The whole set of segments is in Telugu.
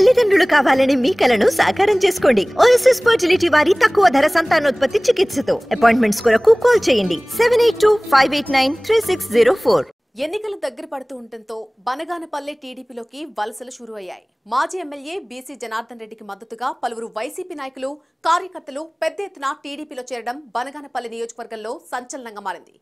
తల్లిదండ్రులు కావాలని మీ కలను సాకారం చేసుకోండి. ఓఎస్ఎస్ ఫర్టిలిటీ వారి తక్కువ ధర సంతానోత్పత్తి చికిత్సతో అపాయింట్మెంట్స్ కొరకు కాల్ చేయండి 7825893604. ఎన్నికలు దగ్గర పడుతూ ఉండటంతో బనగానపల్లె టీడీపీలోకి వలసలు షురూ అయ్యాయి. మాజీ ఎమ్మెల్యే బీసీ జనార్దన్ రెడ్డికి మద్దతుగా పలువురు వైసీపీ నాయకులు, కార్యకర్తలు పెద్ద ఎత్తున టీడీపీలో చేరడం బనగానపల్లె నియోజకవర్గంలో సంచలనంగా మారింది.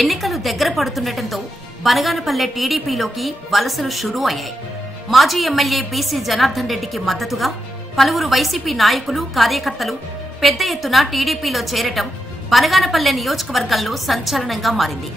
ఎన్నికలు దగ్గర పడుతుండటంతో బనగానపల్లె టీడీపీలోకి వలసలు షురూ అయ్యాయి. మాజీ ఎమ్మెల్యే బీసీ జనార్దన్ రెడ్డికి మద్దతుగా పలువురు వైసీపీ నాయకులు, కార్యకర్తలు పెద్ద ఎత్తున టీడీపీలో చేరటం బనగానపల్లె నియోజకవర్గంలో సంచలనంగా మారింది.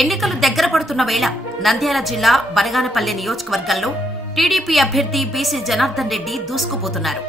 ఎన్నికలు దగ్గర పడుతున్న వేళ నంద్యాల జిల్లా బనగానపల్లె నియోజకవర్గంలో టీడీపీ అభ్యర్థి బీసీ జనార్దన్ రెడ్డి దూసుకుపోతున్నారు.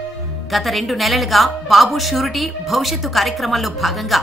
గత 2 నెలలుగా బాబు షూరిటీ భవిష్యత్తు కార్యక్రమంలో భాగంగా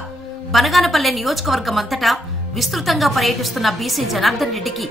బనగానపల్లె నియోజకవర్గమంతటా విస్తృతంగా పర్యటిస్తున్న బీసీ జనార్దన్ రెడ్డికి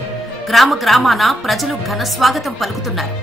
గ్రామ గ్రామాన ప్రజలు ఘన స్వాగతం పలుకుతున్నారు.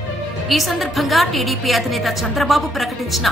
ఈ సందర్భంగా టీడీపీ అధినేత చంద్రబాబు ప్రకటించిన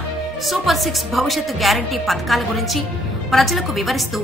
సూపర్ 6 భవిష్యత్తు గ్యారంటీ పథకాల గురించి ప్రజలకు వివరిస్తూ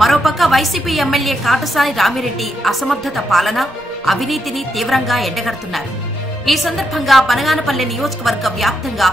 మరోపక్క వైసీపీ ఎమ్మెల్యే కాటసాని రామిరెడ్డి అసమర్థత పాలన, అవినీతిని తీవ్రంగా ఎండగడుతున్నారు. ఈ సందర్భంగా బనగానపల్లె నియోజకవర్గ వ్యాప్తంగా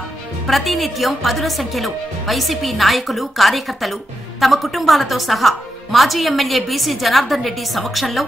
ప్రతినిత్యం పదుల సంఖ్యలో వైసీపీ నాయకులు, కార్యకర్తలు తమ కుటుంబాలతో సహా మాజీ ఎమ్మెల్యే బీసీ జనార్దన్ రెడ్డి సమక్షంలో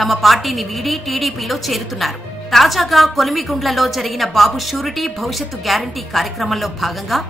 తమ పార్టీని వీడి టీడీపీలో చేరుతున్నారు. తాజాగా కొలిమిగుండ్లలో జరిగిన బాబు షూరిటీ భవిష్యత్తు గ్యారంటీ కార్యక్రమంలో భాగంగా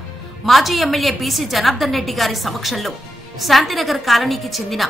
మాజీ ఎమ్మెల్యే బీసీ జనార్దన్ రెడ్డి గారి సమక్షంలో శాంతినగర్ కాలనీకి చెందిన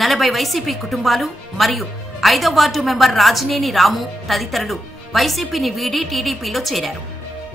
40 వైసీపీ కుటుంబాలు మరియు 5వ వార్డు మెంబర్ రాజినేని రాము తదితరులు వైసీపీని వీడి టీడీపీలో చేరారు.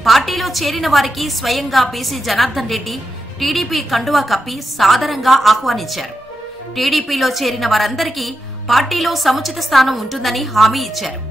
పార్టీలో చేరిన వారికి స్వయంగా బీసీ జనార్దన్ రెడ్డి టీడీపీ కండువా కప్పి సాదరంగా ఆహ్వానించారు. టీడీపీలో చేరిన వారందరికీ పార్టీలో సముచిత స్థానం ఉంటుందని హామీ ఇచ్చారు.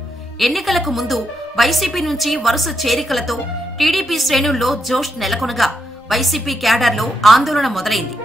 ఎన్నికలకు ముందు వైసీపీ నుంచి వరుస చేరికలతో టీడీపీ శ్రేణుల్లో జోష్ నెలకొనగా వైసీపీ క్యాడర్లో ఆందోళన మొదలైంది.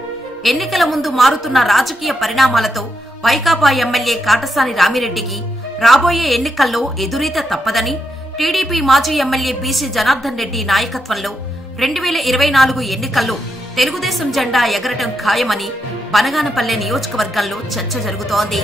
ఎన్నికల ముందు మారుతున్న రాజకీయ పరిణామాలతో వైకాపా ఎమ్మెల్యే కాటసాని రామిరెడ్డికి రాబోయే ఎన్నికల్లో ఎదురీత తప్పదని టీడీపీ మాజీ ఎమ్మెల్యే బీసీ జనార్దన్ రెడ్డి నాయకత్వంలో 2024 ఎన్నికల్లో తెలుగుదేశం జెండా ఎగరటం ఖాయమని బనగానపల్లె నియోజకవర్గంలో చర్చ జరుగుతోంది.